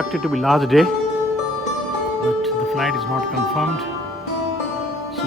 expected to be last day, but the flight is not confirmed. So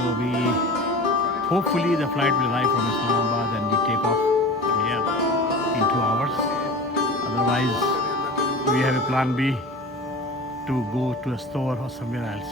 hopefully the flight will arrive from Islamabad and we take off from here in 2 hours. Otherwise, we have a plan B to go to a store or somewhere else.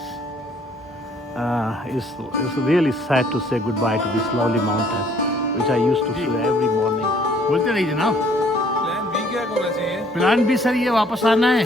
It's really sad to say goodbye to these lovely mountains, which I used to see every morning. बोलते रहिए जनाब। Plan B क्या होना चाहिए? Plan B sir ये वापस आना है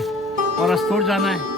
और अस्तोर जाना है।